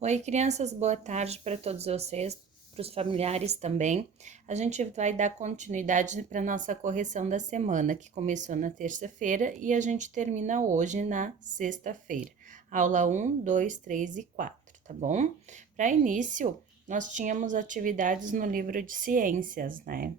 Oi, crianças, boa tarde para todos vocês, para os familiares também. A gente vai dar continuidade para nossa correção da semana, que começou na terça-feira e a gente termina hoje na sexta-feira. Aula 1, 2, 3 e 4, tá bom? Para início, nós tínhamos atividades no livro de ciências, né?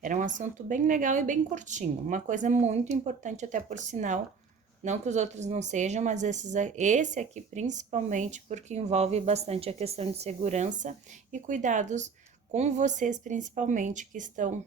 Era um assunto bem legal e bem curtinho, uma coisa muito importante até por sinal, não que os outros não sejam, mas esse aqui principalmente porque envolve bastante a questão de segurança e cuidados com vocês principalmente que estão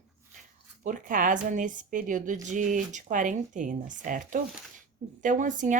por casa nesse período de quarentena, certo? Então, assim,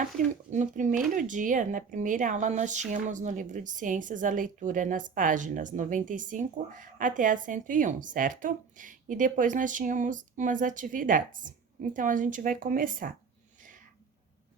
no primeiro dia, na primeira aula, nós tínhamos no livro de ciências a leitura nas páginas 95 até a 101, certo? E depois nós tínhamos umas atividades. Então, a gente vai começar.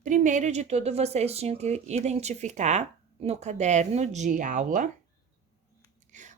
Primeiro de tudo, vocês tinham que identificar no caderno de aula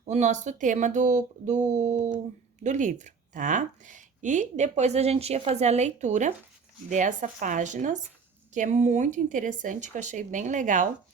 o nosso tema do livro, tá? E depois a gente ia fazer a leitura dessas páginas, que é muito interessante, que eu achei bem legal,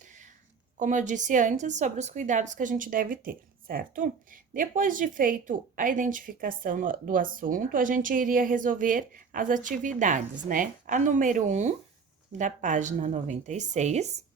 como eu disse antes, sobre os cuidados que a gente deve ter, certo? Depois de feito a identificação do assunto, a gente iria resolver as atividades, né? A número 1, da página 96,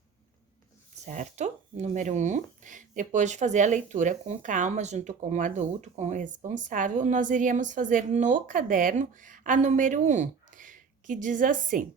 certo? Número 1. Depois de fazer a leitura com calma, junto com o adulto, com o responsável, nós iríamos fazer no caderno a número 1, que diz assim: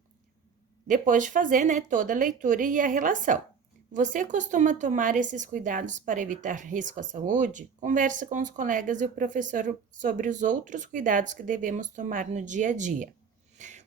depois de fazer, né, toda a leitura e a relação. Você costuma tomar esses cuidados para evitar risco à saúde? Converse com os colegas e o professor sobre os outros cuidados que devemos tomar no dia a dia.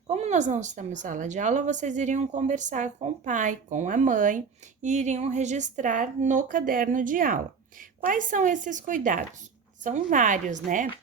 Como nós não estamos em sala de aula, vocês iriam conversar com o pai, com a mãe e iriam registrar no caderno de aula. Quais são esses cuidados? São vários, né?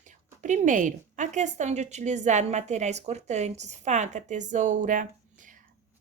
Primeiro, a questão de utilizar materiais cortantes, faca, tesoura,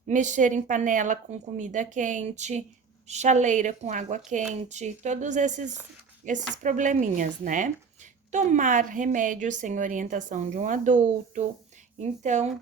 mexer em panela com comida quente, chaleira com água quente, todos esses probleminhas, né? Tomar remédio sem orientação de um adulto. Então,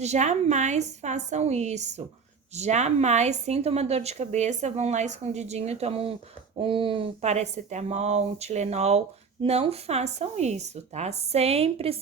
jamais façam isso. Jamais sintam uma dor de cabeça, vão lá escondidinho e tomam um paracetamol, um Tilenol. Não façam isso, tá? Sempre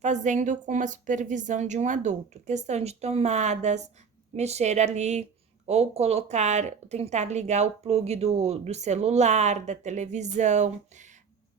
fazendo com uma supervisão de um adulto. Questão de tomadas, mexer ali ou colocar, tentar ligar o plug do celular, da televisão.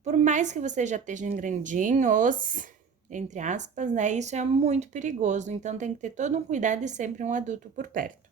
Por mais que você já estejam grandinhos, entre aspas, né? Isso é muito perigoso, então tem que ter todo um cuidado e sempre um adulto por perto.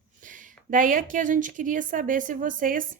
Daí aqui a gente queria saber se vocês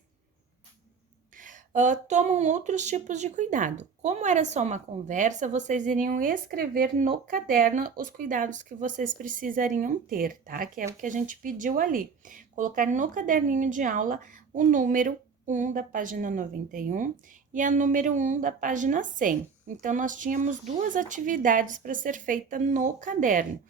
tomam outros tipos de cuidado. Como era só uma conversa, vocês iriam escrever no caderno os cuidados que vocês precisariam ter, tá? Que é o que a gente pediu ali. Colocar no caderninho de aula o número 1 da página 91 e a número 1 da página 100. Então, nós tínhamos duas atividades para ser feita no caderno.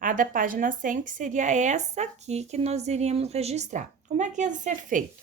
A da página 100, que seria essa aqui que nós iríamos registrar. Como é que ia ser feito?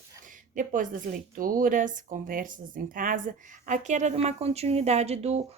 Depois das leituras, conversas em casa, aqui era uma continuidade do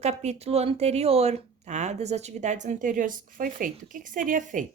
capítulo anterior, tá? Das atividades anteriores que foi feito. O que seria feito?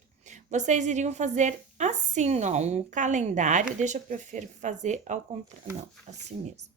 Vocês iriam fazer assim, ó, um calendário. Deixa eu preferir fazer ao contrário. Não, assim mesmo.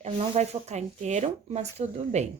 Ela não vai focar inteiro, mas tudo bem.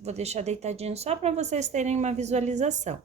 Vou deixar deitadinho só para vocês terem uma visualização.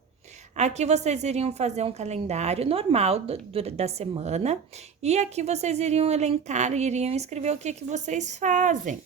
Aqui vocês iriam fazer um calendário normal da semana e aqui vocês iriam elencar, iriam escrever o que vocês fazem.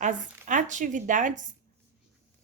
As atividades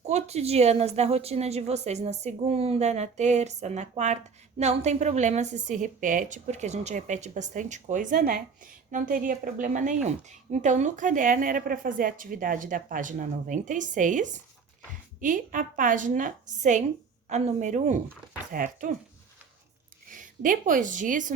cotidianas da rotina de vocês na segunda, na terça, na quarta. Não tem problema se repete, porque a gente repete bastante coisa, né? Não teria problema nenhum. Então, no caderno era para fazer a atividade da página 96 e a página 100, a número 1, certo? Depois disso,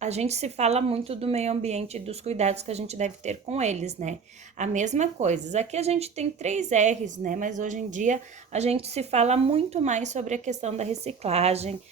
a gente se fala muito do meio ambiente e dos cuidados que a gente deve ter com eles, né? A mesma coisa. Aqui a gente tem 3 R's, né? Mas hoje em dia a gente se fala muito mais sobre a questão da reciclagem,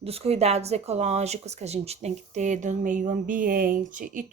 dos cuidados ecológicos que a gente tem que ter, do meio ambiente e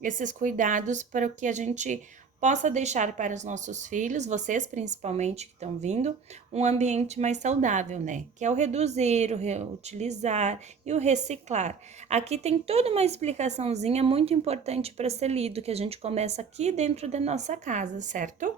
esses cuidados para que a gente possa deixar para os nossos filhos, vocês principalmente que estão vindo, um ambiente mais saudável, né? Que é o reduzir, o reutilizar e o reciclar. Aqui tem toda uma explicaçãozinha muito importante para ser lido, que a gente começa aqui dentro da nossa casa, certo?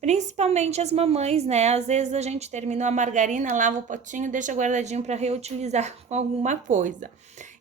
Principalmente as mamães, né? Às vezes a gente terminou a margarina, lava o potinho, deixa guardadinho para reutilizar com alguma coisa.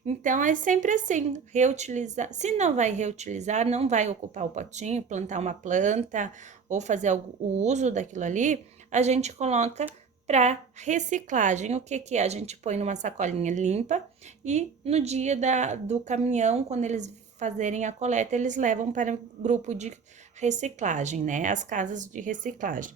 Então é sempre assim, reutilizar. Se não vai reutilizar, não vai ocupar o potinho, plantar uma planta ou fazer o uso daquilo ali, a gente coloca para reciclagem. O que que é? A gente põe numa sacolinha limpa e no dia do caminhão, quando eles fazerem a coleta, eles levam para o grupo de reciclagem, né? As casas de reciclagem.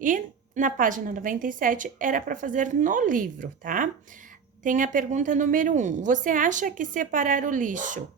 E na página 97 era para fazer no livro, tá? Tem a pergunta número 1. Você acha que separar o lixo,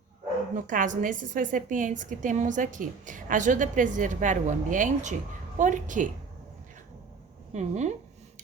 no caso, nesses recipientes que temos aqui, ajuda a preservar o ambiente? Por quê?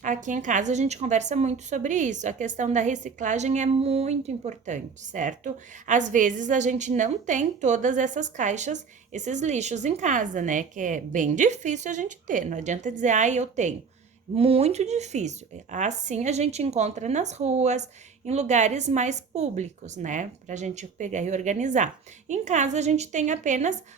Aqui em casa a gente conversa muito sobre isso. A questão da reciclagem é muito importante, certo? Às vezes a gente não tem todas essas caixas, esses lixos em casa, né? Que é bem difícil a gente ter. Não adianta dizer, eu tenho. Muito difícil. Assim a gente encontra nas ruas, em lugares mais públicos, né? Pra gente pegar e organizar. Em casa a gente tem apenas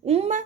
uma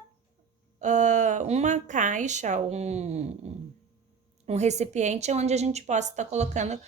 caixa, um recipiente onde a gente possa estar colocando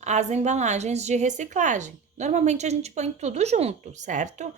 as embalagens de reciclagem. Normalmente a gente põe tudo junto, certo?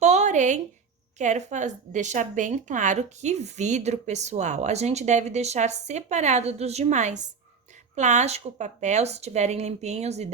Porém, quero deixar bem claro que vidro, pessoal, a gente deve deixar separado dos demais. Plástico, papel, se estiverem limpinhos e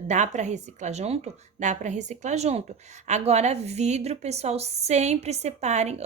dá para reciclar junto, dá para reciclar junto. Agora, vidro, pessoal, sempre separem.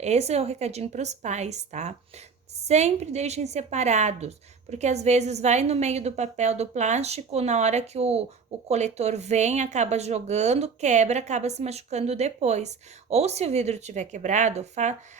Esse é o recadinho para os pais, tá? Sempre deixem separados, porque às vezes vai no meio do papel do plástico, na hora que o coletor vem, acaba jogando, quebra, acaba se machucando depois. Ou se o vidro tiver quebrado,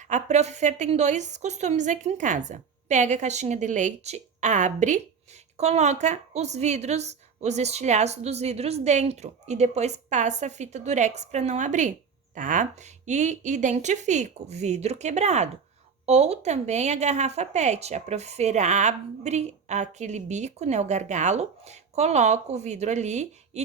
a Prof. Fer tem 2 costumes aqui em casa. Pega a caixinha de leite, abre, coloca os vidros, os estilhaços dos vidros dentro e depois passa a fita durex para não abrir, tá? E identifico vidro quebrado. Ou também a garrafa PET. A professora abre aquele bico, né, o gargalo, coloca o vidro ali e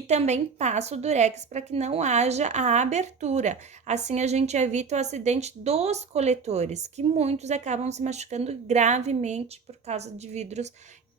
também passa o durex para que não haja a abertura. Assim a gente evita o acidente dos coletores, que muitos acabam se machucando gravemente por causa de vidros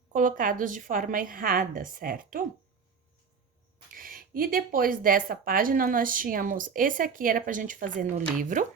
colocados de forma errada, certo? E depois dessa página nós tínhamos, esse aqui era para a gente fazer no livro,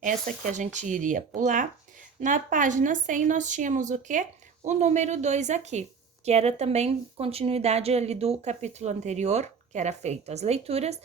essa que a gente iria pular. Na página 100 nós tínhamos o quê? O número 2 aqui, que era também continuidade ali do capítulo anterior, que era feito as leituras.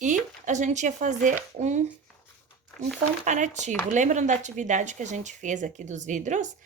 E a gente ia fazer um comparativo. Lembram da atividade que a gente fez aqui dos vidros?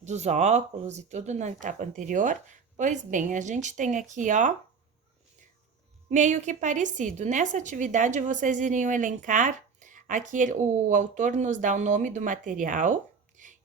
Dos óculos e tudo na etapa anterior? Pois bem, a gente tem aqui, ó, meio que parecido. Nessa atividade, vocês iriam elencar, aqui o autor nos dá o nome do material,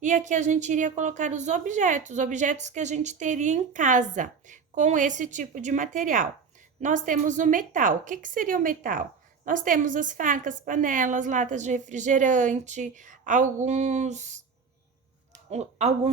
e aqui a gente iria colocar os objetos que a gente teria em casa com esse tipo de material. Nós temos o metal. O que seria o metal? Nós temos as facas, panelas, latas de refrigerante, alguns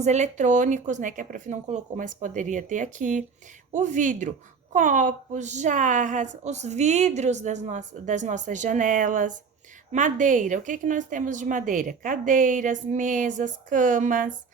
eletrônicos, né, que a prof não colocou, mas poderia ter aqui. O vidro, copos, jarras, os vidros das nossas janelas. Madeira, o que nós temos de madeira? Cadeiras, mesas, camas,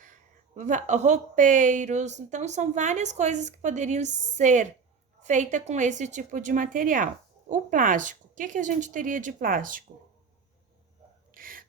roupeiros. Então, são várias coisas que poderiam ser feitas com esse tipo de material. O plástico, o que a gente teria de plástico?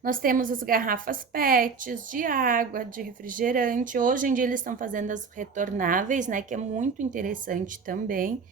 Nós temos as garrafas PETs de água, de refrigerante. Hoje em dia eles estão fazendo as retornáveis, né? Que é muito interessante também.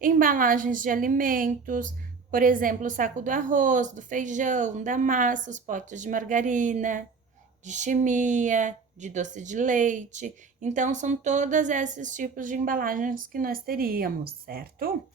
Embalagens de alimentos, por exemplo, o saco do arroz, do feijão, da massa, os potes de margarina, de chimia, de doce de leite. Então, são todos esses tipos de embalagens que nós teríamos, certo?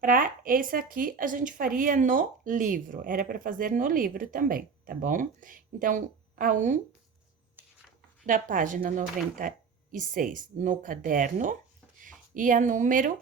Para esse aqui, a gente faria no livro. Era para fazer no livro também, tá bom? Então, a 1 da página 96 no caderno e a número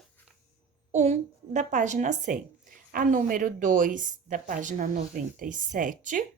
1 da página 100. a número 2 da página 97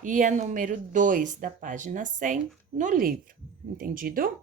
e a número 2 da página 100 no livro, entendido?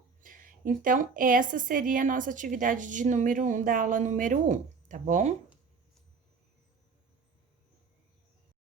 Então, essa seria a nossa atividade de número 1 da aula número 1, tá bom?